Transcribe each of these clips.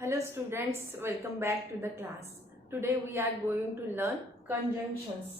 Hello students, welcome back to the class. Today we are going to learn conjunctions.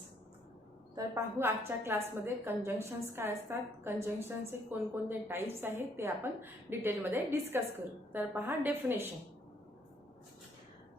तर पाहू आजच्या क्लासमध्ये conjunctions काय असतात, कंजंक्शनचे कोणकोणते टाइप्स आहेत ते आपण डिटेलमध्ये डिस्कस करू. तर पहा definition.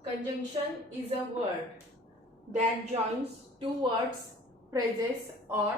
Conjunction is a word that joins two words, phrases or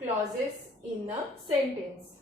clauses in a sentence.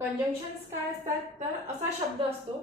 Conjunctions काय असतात तर असा शब्द असतो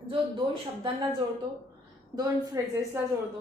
जो दोन शब्दांना जोडतो, दोन फ्रेजेसला जोडतो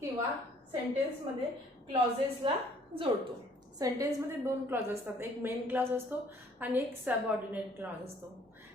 किंवा सेंटेन्समध्ये क्लॉजेसला जोडतो. सेंटेन्समध्ये दोन क्लॉज असतात, एक मेन क्लॉज असतो आणि एक सबऑर्डिनेट क्लॉज असतो.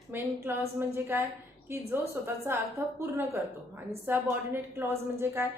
मेन क्लॉज म्हणजे काय की जो स्वतःचा अर्थ पूर्ण करतो आणि सबऑर्डिनेट क्लॉज म्हणजे काय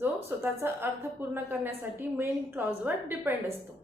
जो स्वतःचा अर्थ पूर्ण करण्यासाठी मेन क्लॉजवर डिपेंड असतो.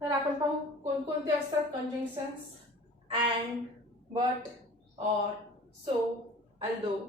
तर आपण पाहू कोणकोणते असतात conjunctions. And, but, or, so, although,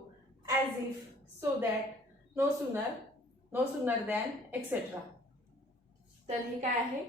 as if, so that, no sooner than, etc. तर हे काय आहे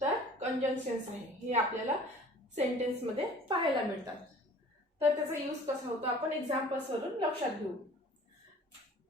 तर कंजंक्शन्स आहे, हे आपल्याला सेंटेन्स मध्ये पाहायला मिळतात. तर त्याचा यूज कसा होतो आपण एक्झाम्पल्स वरून लक्षात घेऊ.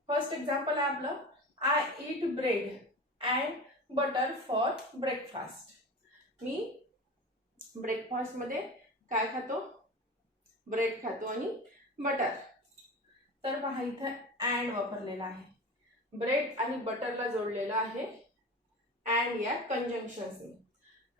फर्स्ट एक्झाम्पल आहे आपलं, I eat bread and butter for breakfast. Me breakfast मध्ये काय खातो, ब्रेड खातो आणि बटर. तर पहा इथे अँड वापरलेला आहे, ब्रेड आणि बटरला जोडलेला आहे अँड या कंजंक्शन्सने.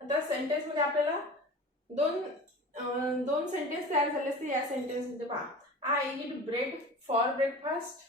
आता सेंटेन्स मध्ये आपल्याला दोन सेंटेन्स तयार झाले असते. या सेंटेन्स मध्ये पहा, I eat bread for breakfast,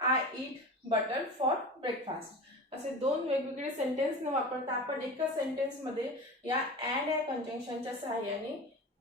I eat butter for breakfast. असे दोन वेगवेगळे सेंटेन्स न वापरता आपण एका सेंटेन्स मध्ये या अँड या कंजंक्शनच्या सहाय्याने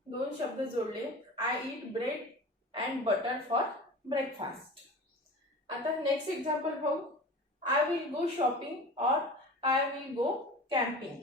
दोन शब्द जोडले, I eat bread and butter for breakfast. आता नेक्स्ट एक्झाम्पल पाहू, I will go shopping or I will go camping.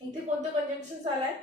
इथे कोणतं कंजंक्शन आलाय,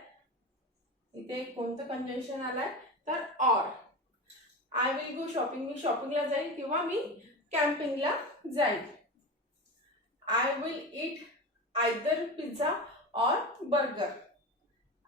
इथे कोणतं कंजंक्शन आलाय तर or. I will go shopping, मी शॉपिंगला जाईल किंवा मी कॅम्पिंगला जाईल. I will eat either pizza or burger.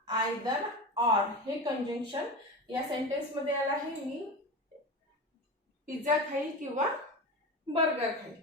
Either or हे कंजंक्शन या सेंटेन्स मध्ये आलं आहे, मी पिझ्झा खाईल किंवा बर्गर खाईल.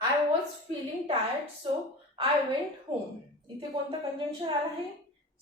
I was feeling tired so I went home. इथे कोणतं कंजंक्शन आलं आहे,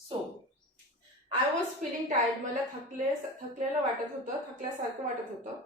so. I was feeling tired, मला थकलेलं वाटत होतं, थकल्यासारखं वाटत होतं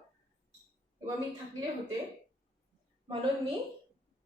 किंवा मी थकले होते म्हणून मी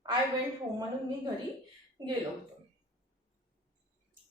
आय वेंट होम, म्हणून मी घरी गेलो होतो.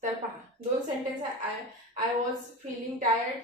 तर पहा दोन सेंटेन्स आहे, I was feeling tired,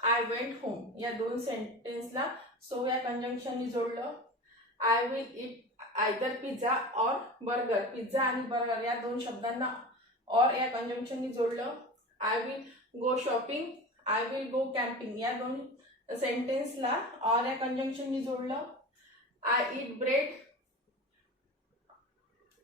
I went home. या दोन सेंटेन्सला सो या कंजंक्शननी जोडलं. I will eat either pizza or burger, pizza आणि बर्गर या दोन शब्दांना और या कंजंक्शननी जोडलं. I will go shopping, I will go camping या दोन सेंटेन्सला और या कंजंक्शननी जोडलं. I eat bread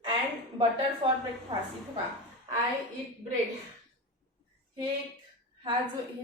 and butter for breakfast. इथे पहा आय ईट ब्रेड, हे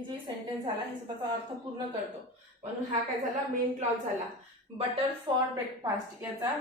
जे सेंटेन्स झाला हे स्वतःचा अर्थ पूर्ण करतो म्हणून हा काय झाला मेन क्लॉज झाला. बटर फॉर ब्रेकफास्ट याचा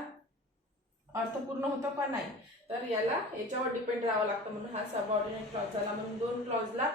अर्थ पूर्ण होतो का नाही तर याच्यावर डिपेंड राहावं लागतं म्हणून हा सबऑर्डिनेट क्लॉज झाला. म्हणून दोन क्लॉजला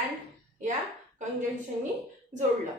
अँड या कंजंक्शननी जोडलं.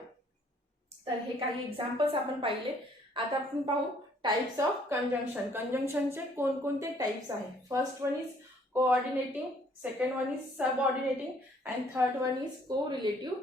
तर हे काही एक्झाम्पल्स आपण पाहिले. आता आपण पाहू टाइप्स ऑफ कंजंक्शन. कंजंक्शनचे कोणकोणते टाइप्स आहे. First one is coordinating, second one is subordinating and third one is correlative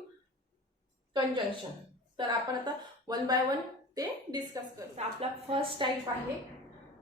conjunction. तर आपण आता वन बाय वन ते डिस्कस करू. आपला फर्स्ट टाइप आहे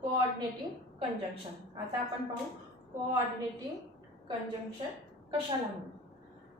कोऑर्डिनेटिंग कंजंक्शन. आता आपण पाहू कोऑर्डिनेटिंग कंजंक्शन कशाला म्हणू.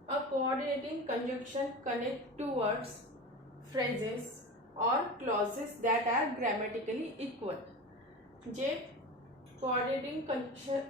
A coordinating conjunction connect two words, phrases or clauses that are grammatically equal. जे कोऑर्डिनेटिंग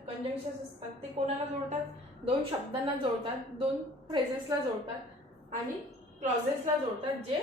कंजंक्शन्स असतात ते कोणाला जोडतात, दोन शब्दांना जोडतात, दोन फ्रेजेसला जोडतात आणि क्लॉजेसला जोडतात जे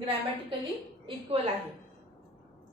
ग्रॅमॅटिकली इक्वल आहे.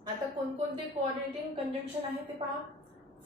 आता कोणकोणते कोऑर्डिनेटिंग कंजंक्शन आहे ते पहा.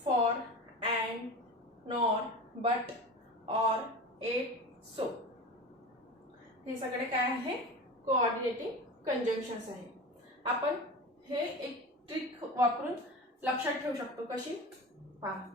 For, and, nor, but, or, yet, so. हे सगळे काय आहे कोऑर्डिनेटिंग कंजंक्शन्स आहे. आपण हे एक ट्रिक वापरून लक्षात ठेवू शकतो. कशी पहा,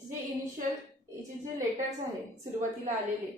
याचे जे इनिशियल याचे जे लेटर्स आहे सुरुवातीला आलेले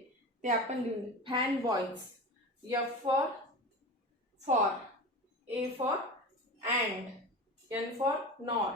ते आपण लिहून fan boys. F for, A for and, N for nor,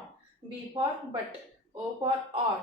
B for but, O for or,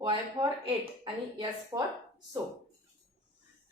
Y for it आणि S for so.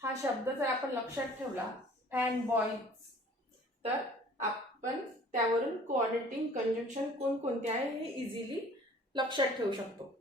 हा शब्द जर आपण लक्षात ठेवला फॅन बॉयज तर आपण त्यावरून कोऑर्डिनेटिंग कंजंक्शन कोणकोणते आहे हे इझिली लक्षात ठेवू शकतो.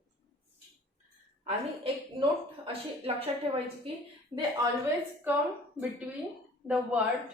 आणि एक नोट अशी लक्षात ठेवायची की they always come between the word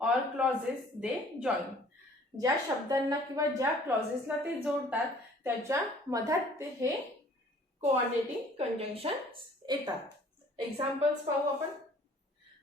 और क्लॉजेस दे जॉईन. ज्या शब्दांना किंवा ज्या क्लॉजेसला ते जोडतात त्याच्या मधात ते हे कोऑर्डिनेटिंग कंजंक्शन्स येतात. एक्झाम्पल्स पाहू आपण.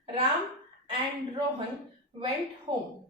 Ram and Rohan went home.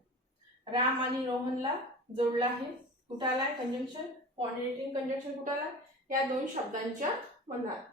Ram आणि रोहनला जोडला आहे. कुठं आला कंजंक्शन, कोऑर्डिनेटिंग कंजंक्शन कुठं आला, या दोन शब्दांच्या मधात.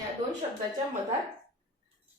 या दोन शब्दाच्या मधात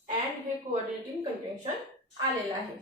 अँड हे कोऑर्डिनेटिंग कंजंक्शन आलेलं आहे.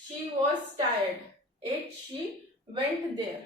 She was tired yet she went there.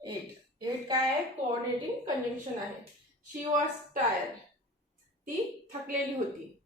Yet काय आहे, कोऑर्डिनेटिंग कंजंक्शन आहे. शी वॉज टायर्ड ती थकलेली होती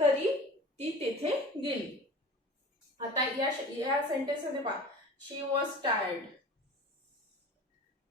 तरी ती तेथे गेली. आता या सेंटेन्स मध्ये पहा, she was tired,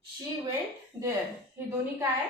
she went there, हे दोन्ही काय आहे,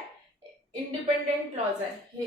इंडिपेंडेंट क्लॉज आहे.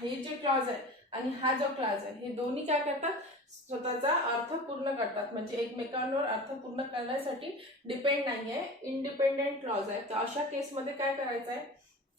हे जे क्लॉज आहे आणि हा जो क्लॉज आहे हे दोन्ही काय करतात, स्वतःचा अर्थ पूर्ण करतात. म्हणजे एकमेकांवर अर्थ पूर्ण करण्यासाठी डिपेंड नाही आहे, इंडिपेंडेंट क्लॉज आहे. तर अशा केसमध्ये काय करायचं आहे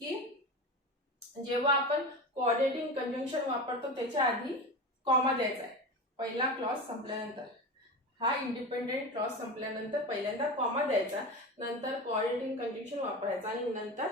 की जेव्हा आपण कोऑर्डिनेटिंग कंजंक्शन वापरतो त्याच्या आधी कॉमा द्यायचा आहे. पहिला क्लॉज संपल्यानंतर, हा इंडिपेंडेंट क्लॉज संपल्यानंतर पहिल्यांदा कॉमा द्यायचा, नंतर कोऑर्डिनेटिंग कंजंक्शन वापरायचा आणि नंतर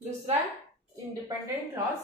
दुसरा इंडिपेंडेंट क्लॉज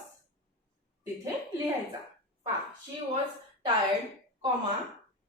तिथे लिहायचा. पहा, she was tired comma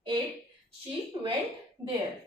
yet she went there.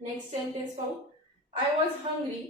Next sentence पाहू. I was hungry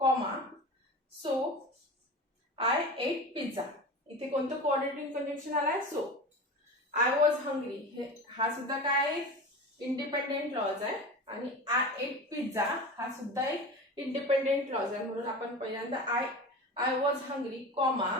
comma so I ate pizza. इथे कोणतं कोऑर्डिनेटिंग कंजंक्शन आलाय, सो. आय वॉज हंग्री हा सुद्धा काय आहे, इंडिपेंडेंट क्लॉज आहे. आणि आय एट पिझ्झा हा सुद्धा एक इंडिपेंडेंट क्लॉज आहे. म्हणून आपण पहिल्यांदा I was hungry comma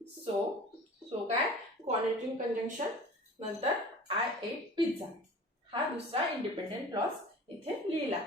so काय कोऑर्डिनेटिंग कंजंक्शन, नंतर आय एट पिझ्झा हा दुसरा इंडिपेंडेंट क्लॉज इथे लिहिला.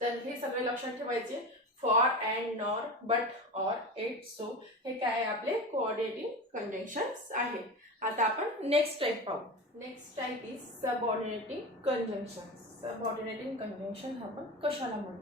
तर हे सगळे लक्षात ठेवायचे. For and nor but or yet so हे काय आपले कोऑर्डिनेटिंग कंजंक्शन्स आहे. आता आपण नेक्स्ट टाइप पाहू. Next type is subordinating conjunctions. Subordinating conjunction आपण कशाला म्हणू.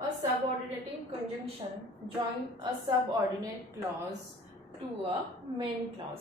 A subordinating conjunction join a subordinate clause to a main clause.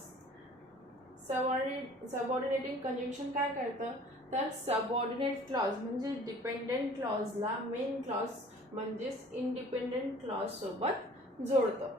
Subordinating conjunction काय करतं, तर सबऑर्डिनेट क्लॉज म्हणजे डिपेंडेंट क्लॉजला मेन क्लॉज म्हणजेच इंडिपेंडेंट क्लॉज सोबत जोडतं.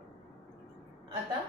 आता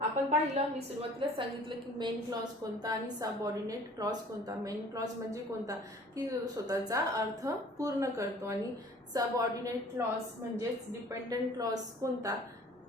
आपण पाहिलं, मी सुरुवातीला सांगितलं की मेन क्लॉज कोणता आणि सबऑर्डिनेट क्लॉज कोणता. मेन क्लॉज म्हणजे कोणता की स्वतःचा अर्थ पूर्ण करतो आणि सबऑर्डिनेट क्लॉज म्हणजेच डिपेंडेंट क्लॉज कोणता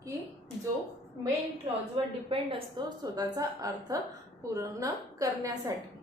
की जो मेन क्लॉजवर डिपेंड असतो स्वतःचा अर्थ पूर्ण करण्यासाठी.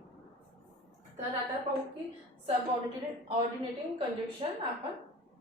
तर आता पाहू की सबऑर्डिनेटिंग कंजंक्शन आपण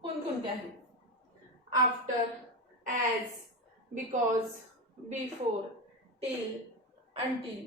कोणकोणते आहेत. After, as, because, before, till, until,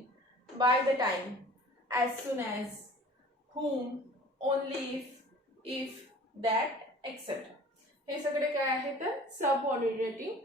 by the time, as soon as, whom, only if, that, etc. हे सगळे काय आहे तर सबऑर्डिनेटिंग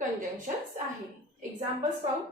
कंजंक्शन्स आहे. एक्झाम्पल्स पाहू.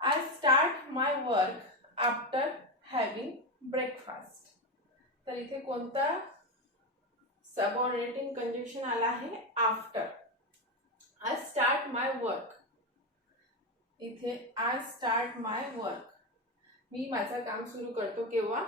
I start my work after having breakfast. तर इथे कोणता सबऑर्डिनेटिंग कंजंक्शन आला आहे, after. I start my work, इथे आय स्टार्ट माय वर्क मी माझं काम सुरू करतो केव्हा,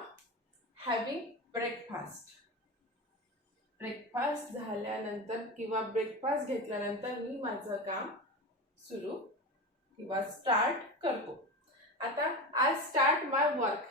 हॅव्हिंग ब्रेकफास्ट. ब्रेकफास्ट झाल्यानंतर किंवा ब्रेकफास्ट घेतल्यानंतर मी माझं काम सुरू किंवा स्टार्ट करतो. आता आय स्टार्ट माय वर्क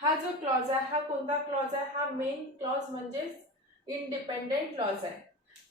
हा जो क्लॉज आहे हा कोणता क्लॉज आहे, हा मेन क्लॉज म्हणजेच इंडिपेंडेंट क्लॉज आहे.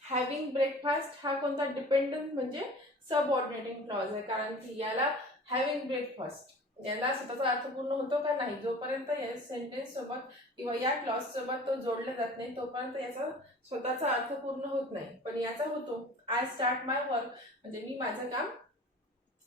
हॅव्हिंग ब्रेकफास्ट हा कोणता, डिपेंडंट म्हणजे सबऑर्डिनेटिंग क्लॉज आहे, कारण की याला हॅव्हिंग ब्रेकफास्ट याला स्वतःचा अर्थ पूर्ण होतो का नाही, जोपर्यंत या सेंटेन्स सोबत किंवा या क्लॉज सोबत तो जोडला जात नाही तोपर्यंत याचा स्वतःचा अर्थ पूर्ण होत नाही. पण याचा होतो. आय स्टार्ट माय वर्क, म्हणजे मी माझं काम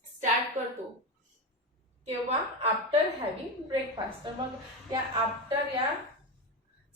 स्टार्ट करतो केव्हा, आफ्टर हॅव्हिंग ब्रेकफास्ट. तर मग या आफ्टर या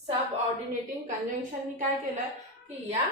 सब ऑर्डिनेटिंग कंजंक्शननी काय केलं की या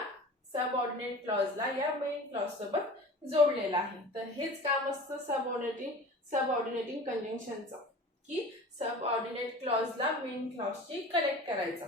सब ऑर्डिनेट क्लॉजला या मेन क्लॉज सोबत जोडलेलं आहे. तर हेच काम असतं सब ऑर्डिनेटिंग कंजंक्शनचं, की सब ऑर्डिनेट क्लॉजला मेन क्लॉजशी कनेक्ट करायचं.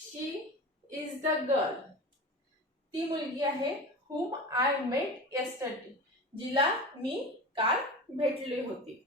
शी इज द गर्ल, ती मुलगी आहे, whom I met yesterday, जिला मी काल भेटले होते.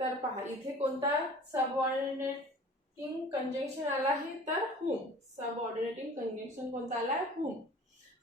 तर पहा इथे कोणता सबऑर्डिनेटिंग कंजंक्शन आला आहे तर whom. सबऑर्डिनेटिंग कंजंक्शन कोणता आला आहे, whom.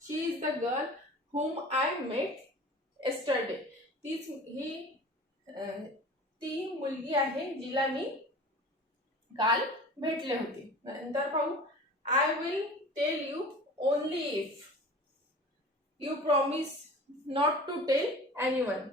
She is the girl whom I met yesterday, ती मुलगी आहे जिला मी काल भेटले होते. नंतर पाहू, I will tell you only if you promise not to tell anyone.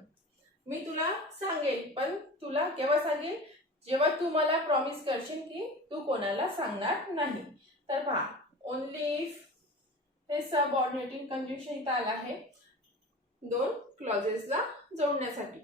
मी तुला सांगेल, पण तुला केव्हा सांगेल, जेव्हा तू मला प्रॉमिस करशील की तू कोणाला सांगणार नाही. तर पहा ओनली इफ हे सब ऑर्डिनेटिंग कंजंक्शन इथं आलं आहे दोन क्लॉजेसला जोडण्यासाठी.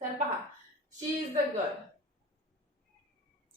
तर पहा she is the girl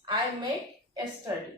I met yesterday.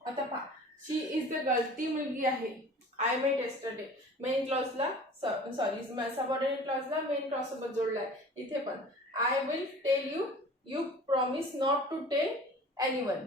आता पहा शी इज द गर्ल, ती मुलगी आहे, आय मेट येस्टरडे मेन क्लॉजला सबऑर्डिनेट क्लॉजला मेन क्लॉज सोबत जोडलाय. इथे पण I will tell you, you promise not to tell anyone.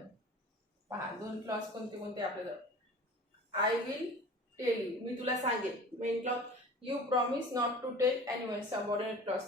पहा दोन क्लॉज कोणते कोणते आपल्याला, आय विल टेल यू मी तुला सांगेल main clause, you promise not to tell anyone subordinate clause.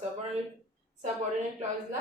Subordinate क्लॉजला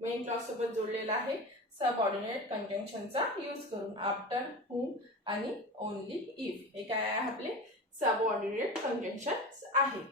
मेन क्लॉज सोबत जोडलेला आहे सबऑर्डिनेट कंजंक्शनचा यूज करून. आफ्टर, whom आणि ओनली इफ हे काय आहे आपले सबऑर्डिनेट कंजंक्शन्स आहे.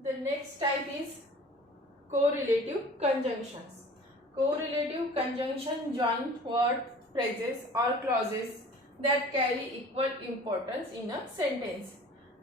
The next type is correlative conjunctions. कोरिलेटिव्ह conjunction join word, phrases or clauses that carry equal importance in a sentence.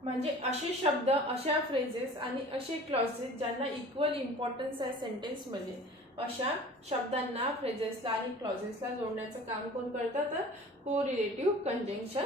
म्हणजे असे शब्द, अशा फ्रेजेस आणि असे क्लॉजेस ज्यांना इक्वल इम्पॉर्टन्स आहे सेंटेन्समध्ये, अशा शब्दांना, फ्रेजेसला आणि क्लॉजेसला जोडण्याचं काम कोण करतं तर कोरिलेटिव्ह कंजंक्शन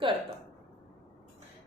करतं.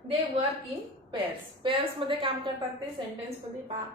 They work in pairs. पेअर्समध्ये काम करतात ते सेंटेन्समध्ये. पहा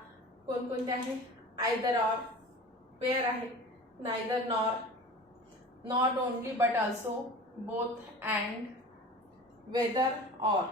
कोणकोणते आहे, आयदर ऑर पेअर आहे, neither nor, not only but also, both and, whether or.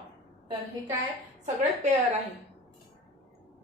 तर हे काय सगळे पेअर आहे.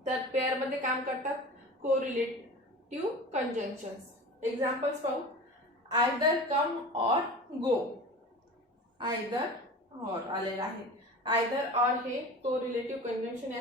तर पेअर मध्ये काम करतात कोरिलेटिव्ह कंजंक्शन्स. एक्झाम्पल्स पाहू, either come or go. Either or आलेला आहे. आयदर ऑर हे कोरिलेटिव्ह कंजंक्शन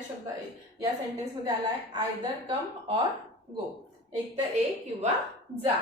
या सेंटेन्स मध्ये आला आहे. आयदर कम ऑर गो, एक तर ए किंवा जा.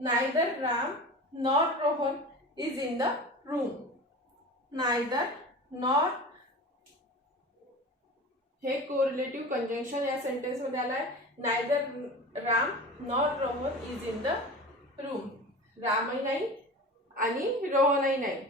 Neither Ram nor Rohan is in the room. Neither nor हे कोरिलेटिव्ह कंजंक्शन या सेंटेन्स मध्ये आलाय. Neither Ram nor Rohan is in the room. रामही नाही आणि रोहनही नाही.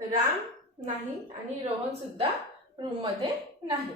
राम नाही आणि रोहन सुद्धा रूम मध्ये नाही.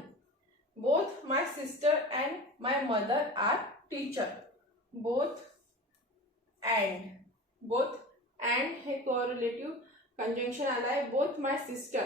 Both my sister and my mother are teacher. Both and हे कोरिलेटिव्ह कंजंक्शन आलाय. बोथ माय सिस्टर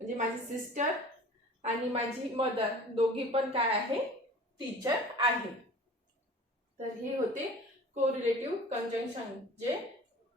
म्हणजे माझी सिस्टर आणि माझी मदर दोघी पण काय आहे, टीचर आहे. तर हे होते कोरिलेटिव्ह कंजंक्शन जे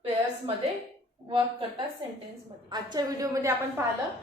पेअर्स मध्ये वर्क करतात सेंटेन्स मध्ये. आजच्या व्हिडिओमध्ये आपण पाहिलं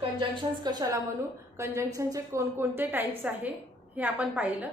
कंजंक्शन्स कशाला म्हणू, कंजंक्शनचे कोणकोणते टाइप्स आहे हे आपण पाहिलं.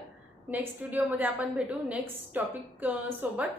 नेक्स्ट व्हिडिओमध्ये आपण भेटू नेक्स्ट टॉपिक सोबत,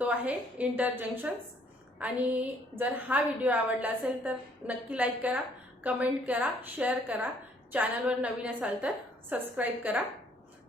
तो आहे इंटरजंक्शन्स. आणि जर हा व्हिडिओ आवडला असेल तर नक्की लाईक करा, कमेंट करा, शेअर करा. चॅनलवर नवीन असाल तर सबस्क्राईब करा.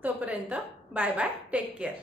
तोपर्यंत बाय बाय, टेक केअर.